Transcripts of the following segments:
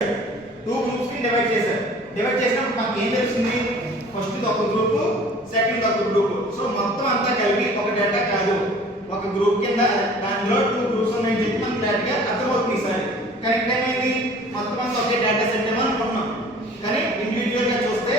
Two groups ని divide చేశారు. Divide చేసినప్పుడు మనకి ఏం తెలిసింది? ఫస్ట్ ఒక గ్రూప్, సెకండ్ ఒక గ్రూప్. సో మొత్తం అంతా కలిపి ఒక డేటా కాదు, ఒక గ్రూప్ కింద దానిలో టూ గ్రూప్స్ ఉన్నాయని చెప్పి మనకి డైరెక్ట్ గా అర్థమవుతుంది ఈసారి. కరెక్ట్ ఏమైంది? మొత్తం అంతా ఒకే డేటా సెట్ ఏమో అనుకుంటున్నాం, కానీ ఇండివిజువల్ గా చూస్తే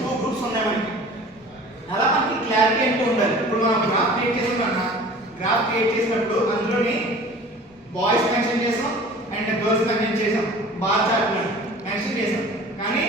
టూ గ్రూప్స్ ఉన్నాయి మనకి. అలా మనకి క్లారిటీ అంటూ ఉండాలి. ఇప్పుడు మనం గ్రాఫ్ క్రియేట్ చేసామన్నా, గ్రాఫ్ క్రియేట్ చేసినప్పుడు అందులోని బాయ్స్ మెన్షన్ చేసాం అండ్ గర్ల్స్ మెన్షన్ చేసాం, బార్ చార్ట్ లో మెన్షన్ చేసాం. కానీ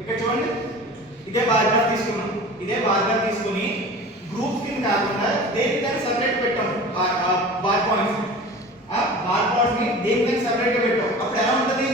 ఇక్కడ చూడండి, ఇదే బార్ గ్రాఫ్ తీసుకున్నాం. ఇదే బార్ గ్రాఫ్ తీసుకుని గ్రూప్స్ కింద కాకుండా దేనికైనా సెపరేట్ పెట్టాం. బార్ పాయింట్స్, ఆ బార్ పాయింట్స్ ని దేనికైనా సెపరేట్ గా పెట్టాం. అప్పుడు ఎలా ఉంటది?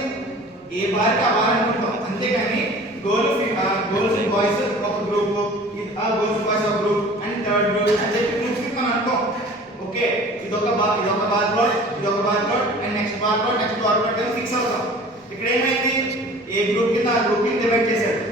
ఏ బార్ కి ఆ బార్ అనుకుంటాం, అంతేగాని గర్ల్స్ బాయ్స్ ఒక గ్రూప్, ఆ గర్ల్స్ బాయ్స్ ఒక గ్రూప్ అండ్ థర్డ్ గ్రూప్ అని చెప్పి గ్రూప్స్ కి మనం అనుకోం. ఓకే, ఇదొక బార్ ప్లాట్, ఇదొక bar plot and next bar plot, next bar plot అని ఫిక్స్ అవుతాం. ఇక్కడ ఏమైంది? ఏ గ్రూప్ కింద ఆ గ్రూప్ కింద డివైడ్ చేశారు,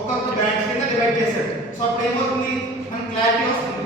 ఒక్కొక్క బ్రాంచ్ కింద డివైడ్ చేశారు. సో అప్పుడు ఏమవుతుంది? మనకి క్లారిటీ వస్తుంది.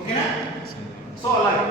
ఓకేనా? సో అలాగే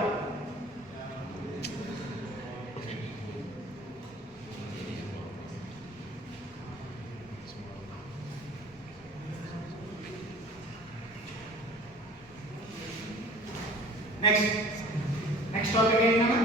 నెక్స్ట్ టాపిక్ ఏంటన్నా?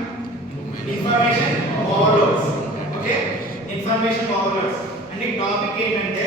Information overloads. Okay, information overloads అంటే టాపిక్ ఏంటంటే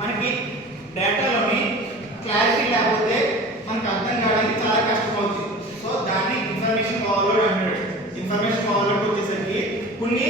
మనకి డేటాలోని క్లారిటీ లేకపోతే మనకు అర్థం కావడానికి చాలా కష్టం అవుతుంది. సో దాన్ని ఇన్ఫర్మేషన్ ఓవర్లోడ్ అంటారు. ఇన్ఫర్మేషన్ ఓవర్లోడ్ వచ్చేసరికి కొన్ని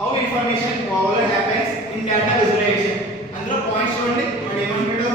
how information overload happens in data visualisation. అందులో పాయింట్స్ చూడండి, వాడు ఏమంటాడు?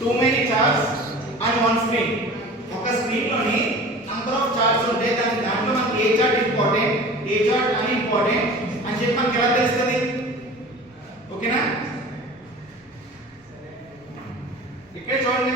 Too many charts on one screen. ఒక స్క్రీన్ లోని నంబర్ ఆఫ్ చార్ట్స్ ఉంటే దాంట్లో మనకి ఏ చార్ట్ ఇంపార్టెంట్, ఏ చార్ట్ అని ఇంపార్టెంట్ అని చెప్పి మనకి ఎలా తెలుస్తుంది? ఓకేనా? ఇక్కడ చూడండి,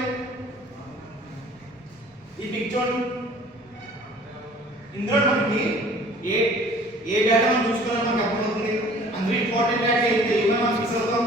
ఈ పిక్ చూడండి. ఇందులో మనకి ఏ డేటా మనం చూసుకోవాలని మనకు అర్థమవుతుంది. అందులో ఇంపార్టెంట్ డేటా ఏంటి ఇవన్నీ మనం ఫిక్స్ అవుతాం.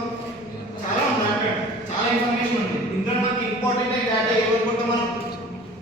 చాలా ఉంది అంటే చాలా ఇన్ఫర్మేషన్ ఉంది. ఇందులో మనకి ఇంపార్టెంట్ డేటా ఏమనుకుంటాం మనం?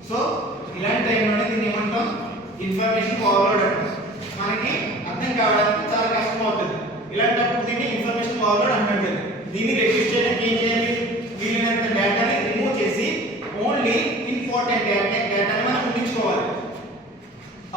సో ఇలాంటి టైంలోనే దీన్ని ఏమంటాం? ఇన్ఫర్మేషన్ ఓవర్లోడ్ అంటాం. మనకి అర్థం కావడానికి చాలా కష్టం అవుతుంది. ఇలాంటప్పుడు దీన్ని ఇన్ఫర్మేషన్ ఓవర్లోడ్ అంటారు. దీన్ని రెడ్యూస్ చేయడానికి ఏం చేయాలి? వీలైనంత డేటాని రిమూవ్ చేసి ఓన్లీ ఇంపార్టెంట్ డేటాని మనం ఉంచుకోవాలి.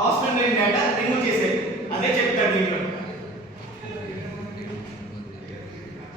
అవసరం లేని డేటా రిమూవ్ చేసేది. అదే చెప్తాడు దీంట్లో.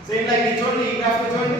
సేమ్ లైక్ ఇది చూడండి, ఈ గ్రాఫ్ చూడండి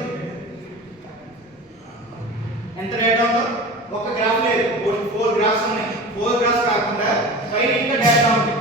ఎంత డేటా ఉందో. ఒక గ్రాఫ్ లేదు, 4 గ్రాఫ్స్ ఉన్నాయి. 4 గ్రాఫ్స్ కాకుండా పైన ఇంకా డేటా ఉంది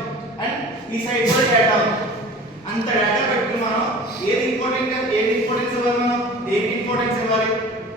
అండ్ ఈ సైడ్ కూడా డేటా ఉంది. అంత డేటా పెట్టుకుని మనం ఏది ఇంపార్టెన్స్ ఇవ్వాలి, మనం దేనికి ఇంపార్టెన్స్ ఇవ్వాలి?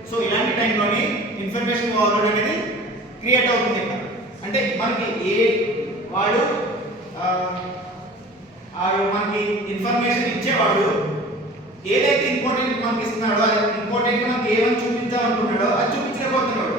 సో ఇలాంటి టైంలోని ఇన్ఫర్మేషన్ ఓవర్లోడ్ అనేది క్రియేట్ అవుతుంది. అంటే మనకి వాడు మనకి ఇన్ఫర్మేషన్ ఇచ్చేవాడు ఏదైతే ఇంపార్టెంట్ మనకి ఇస్తున్నాడో, ఇంపార్టెంట్ మనకి ఏమని చూపించాలనుకుంటున్నాడో అది చూపించలేకపోతున్నాడు,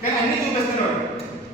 కానీ అన్ని చూపిస్తున్నాడు.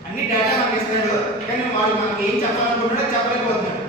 అన్ని డేటా మనకి ఇస్తున్నాడు, కానీ వాడు మనకి ఏం చెప్పాలనుకుంటున్నాడో చెప్పలేకపోతున్నాడు.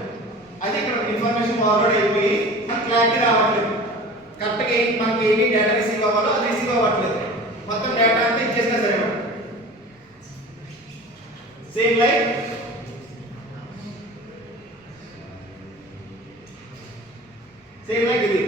అదే ఇక్కడ ఇన్ఫర్మేషన్ ఓవర్లోడ్ అయిపోయి మనకి క్లారిటీ రావట్లేదు. కరెక్ట్గా మనకి ఏమి డేటా రిసీవ్ అవ్వాలో అది రిసీవ్ అవ్వట్లేదు. మొత్తం డేటా అంతా ఇచ్చేసినా సరే. సేమ్ లైక్ ఇది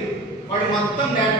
వాడు మొత్తం డేటా